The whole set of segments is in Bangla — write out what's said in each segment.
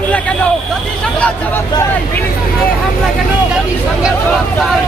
হামলা কেন? জাতিসংঘের জবাব চাই। ফিলিস্তিনে হামলা কেন? জাতিসংঘের জবাব চাই।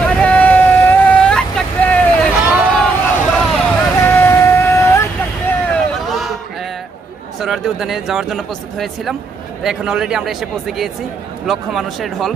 সোহরাওয়ার্দী উদ্যানে যাওয়ার জন্য প্রস্তুত হয়েছিলাম। তো এখন অলরেডি আমরা এসে পৌঁছে গিয়েছি। লক্ষ মানুষের ঢল।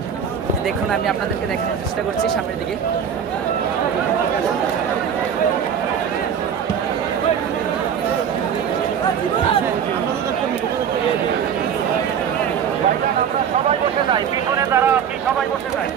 দেখুন, আমি আপনাদেরকে দেখানোর চেষ্টা করছি সামনের দিকে। আমরা সবাই বসে যাই, পিছনে যারা আপনি সবাই বসে যাই,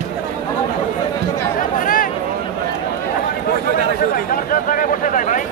যার যার জায়গায় বসে যায় ভাই।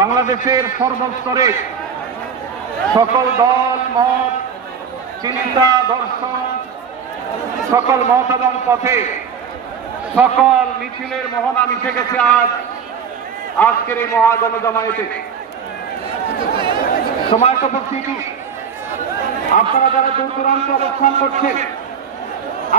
বাংলাদেশের সর্বস্তরে সকল দল মত চিন্তা দর্শন সকল মত এবং পথে সকল মিছিলের মোহনা মিশে গেছে আজকের এই মহাগণজমায়েতে। সময় তো পরিস্থিতি, আপনারা যারা দূর দূরান্ত অবস্থান করছেন,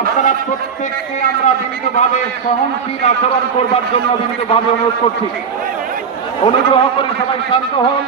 আপনারা প্রত্যেককে আমরা বিনীতভাবে সহনশীল আচরণ করবার জন্য বিনীতভাবে অনুরোধ করছি। অনুগ্রহ করে সবাই শান্ত হন।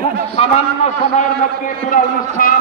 খুব সামান্য সময়ের মধ্যে পুরো অনুষ্ঠান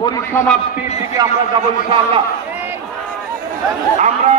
পরিসমাপ্তির দিকে আমরা যাব ইনশাআল্লাহ। আমরা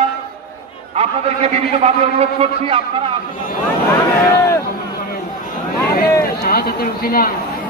আপনাদেরকে বিনীতভাবে অনুরোধ করছি, আপনারা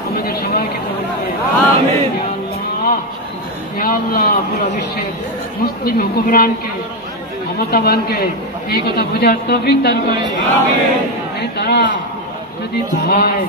আমাদের সবাইকে কবুল করে। আমিন। ইয়া আল্লাহ, পুরো বিশ্বের মুসলিম হুকুমরানকে ক্ষমতাবানকে এই কথা বোঝার তৌফিক দান করে। তারা যদি ভয়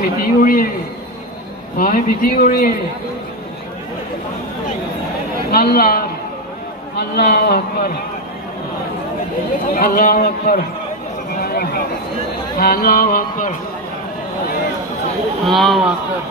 ভীতি উড়িয়ে আল্লাহ আকবার, আল্লাহ আকবার, আল্লাহ আকবার, আল্লাহ আকবার।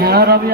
ইয়া রাব্বি